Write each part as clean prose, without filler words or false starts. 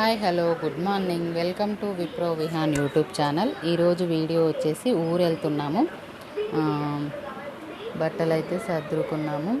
Hi hello good morning, welcome to Wipro Vihaan YouTube channel. ఈరోజు video వచ్చేసి ఊరు వెళ్తున్నాము. బట్టలు అయితే సర్దుకున్నాము.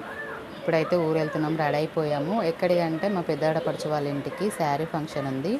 ఇప్పుడైతే ఊరు వెళ్తున్నాము, రెడీ అయిపోయాము. ఎక్కడికి అంటే మా పెద్దాడపడుచు వాళ్ళ ఇంటికి శారీ ఫంక్షన్ ఉంది.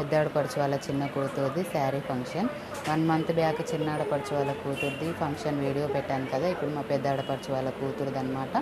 పెద్దాడపడుచు వాళ్ళ చిన్న కూతురుది శారీ ఫంక్షన్. 1 month బ్యాక్ చిన్న ఆడపడుచు వాళ్ళ కూతురుది ఫంక్షన్ వీడియో పెట్టాను కదా, ఇప్పుడు మా పెద్దాడపడుచు వాళ్ళ కూతురుది అనమాట.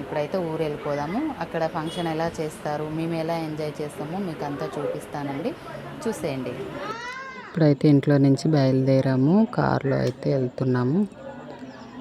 ఇప్పుడైతే ఊరు వెళ్ళిపోదాము. అక్కడ ఫంక్షన్ ఎలా చేస్తారు, మేము ఎలా ఎంజాయ్ చేస్తామో మీకు అంతా చూపిస్తానండి, చూసేయండి. ఇప్పుడైతే ఇంట్లో నుంచి బయలుదేరాము, కారులో అయితే వెళ్తున్నాము.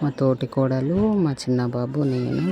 మా తోటి కోడలు, మా చిన్న బాబు, నేను,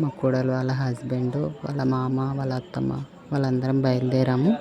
మా కోడలు వాళ్ళ హస్బెండ్, వాళ్ళ మామ, వాళ్ళ అత్తమ్మ, వాళ్ళందరం బయలుదేరాము.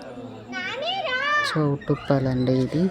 చౌటుప్పల్ అండి ఇది,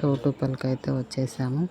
చౌటుప్పల్కి అయితే వచ్చేసాము.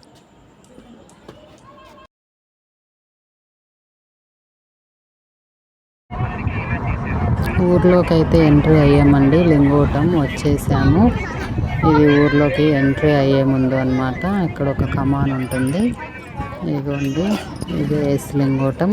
ఊర్లోకి అయితే ఎంట్రీ అయ్యామండి, లింగోటం వచ్చేసాము. ఇది ఊర్లోకి ఎంట్రీ అయ్యే ముందు అనమాట. ఇక్కడ ఒక కమాన్ ఉంటుంది, ఇదిగోండి, ఇది ఎస్ లింగోటం.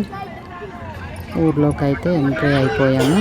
ఊర్లోకి అయితే ఎంట్రీ అయిపోయాము.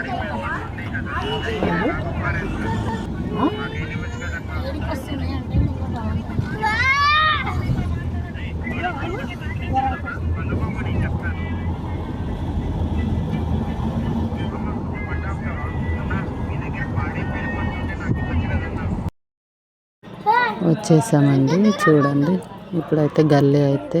వచ్చేసామండి, చూడండి. ఇప్పుడైతే గల్లీ అయితే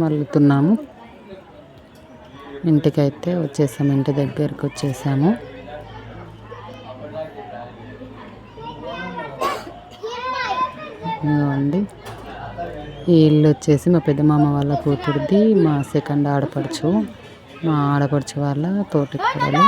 మళ్ళుతున్నాము. ఇంటికైతే వచ్చేసాము, ఇంటి దగ్గరికి వచ్చేసాము. అండి, ఈ ఇల్లు వచ్చేసి మా పెద్దమామ వాళ్ళ కూతురుది, మా సెకండ్ ఆడపడుచు, మా ఆడపడుచు వాళ్ళ తోటి కూడలు.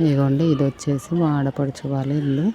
ఇదిగోండి, ఇది వచ్చేసి మా ఆడపడుచు వాళ్ళ ఇల్లు.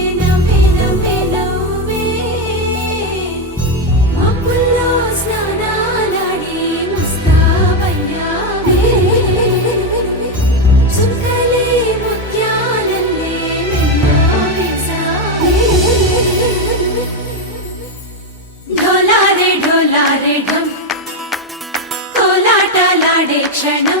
క్షణం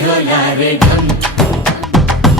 ढोलारे ढम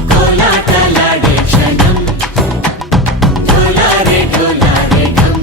कोलाटलाडे क्षणम ढोलारे ढम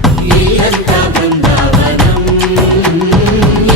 इल्लंता बृंदावनम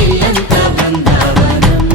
इल्लंता बृंदावनम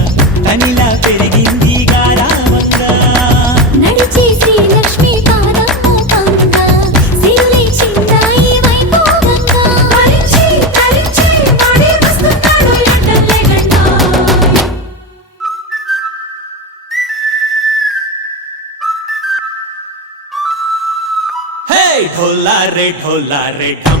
ढोला रे ढम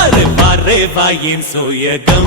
अरे वारे वायें सोयगम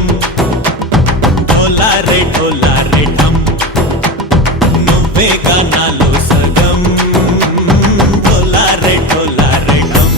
ढोला रे ढम నువ్వేగా నాలో సగం ఢోలారే ఢోలారే ఢమ్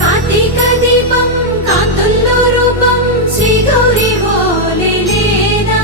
కార్తీక దీపం కాంతుల్లో రూపం శ్రీ గౌరీ ఓలే లేదా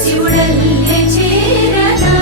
శివుడల్లే చేరదా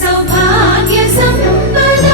సౌభాగ్య సంపద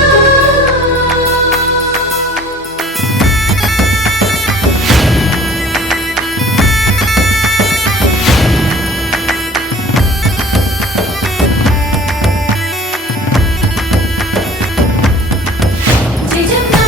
జయజమ్మా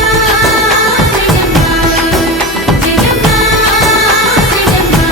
జయజమ్మా జయజమ్మా జయజమ్మా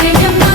జయజమ్మా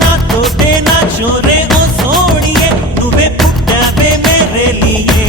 నాతోటే నా చోరే ఓ సోడియే నువ్వే పుట్టావే మేరే లియే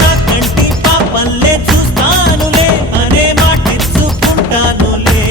నా కంటి పాపల్లే చూస్తానులే అనే మాటిచ్చుకుంటానులే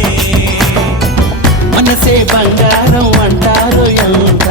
మనసే బంగారం అంటారు ఎంత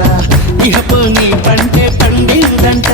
ఇహపు నీ పంటే పండిందంట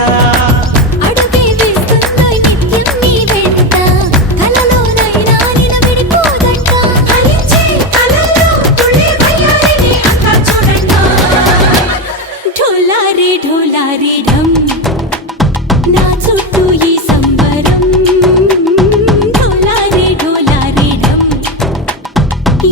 అడుగే వేస్తుందో నిత్యం నీ వెంట కలలోనైనా నిన్ను విడిపోదంట ఫలించే కలల్లో తుళ్ళే వయ్యారిని అంతా చూడంట ఢోలారే ఢోలారే ఢమ్ నా చుట్టూ ఈ సంబరం ఢోలారే ఢోలారే ఢమ్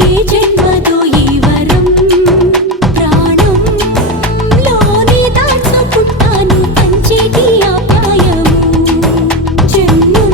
ఏ జన్మదో ఈ వరం ప్రాణం లోని దాచుకుంటాను పంచేటి అపాయము జన్మం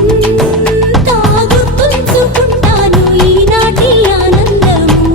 తాగుతుంచుకుంటాను ఈనాటి ఆనందము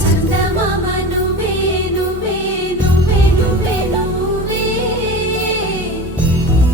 చందమామ నువ్వే నువ్వే నువ్వే నువ్వే నువ్వే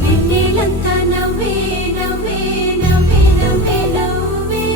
వెన్నెలంతా నవ్వే నవ్వే నవ్వే నవ్వే నవ్వే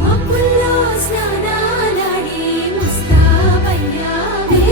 మబ్బుల్లో స్నానాలాడి ముస్తాబయ్యావే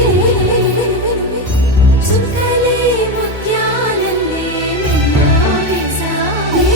చుక్కలే ముత్యాలల్లే మిన్నా వేసావే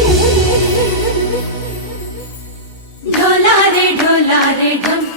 ఢోలారే ఢోలారే ఢమ్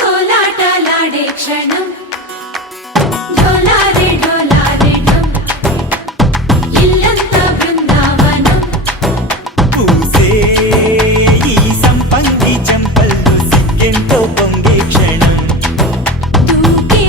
కోలాటలాడే క్షణం ఢోలారే ఢోలారే ఢమ్ ఇల్లంతా బృందావనం పూసే ఈ సంపంగి చెంపల్లో సిగ్గెంతో పొంగే క్షణం దూకే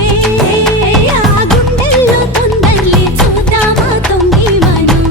ఆ గుండెల్లో తొందరలే చూద్దామా తొంగి మనం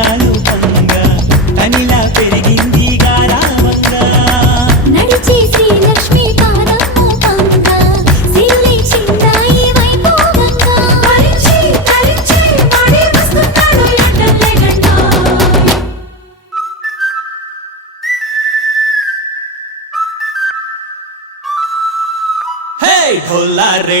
ढोला रे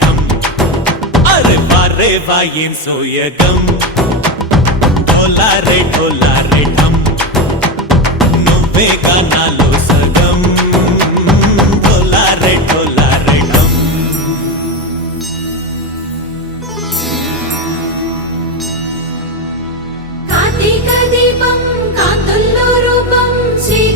ढम अरे వా ఏం సోయగం ढोला रे ढम నువ్వే నాలో సగం ढोला रे ढोला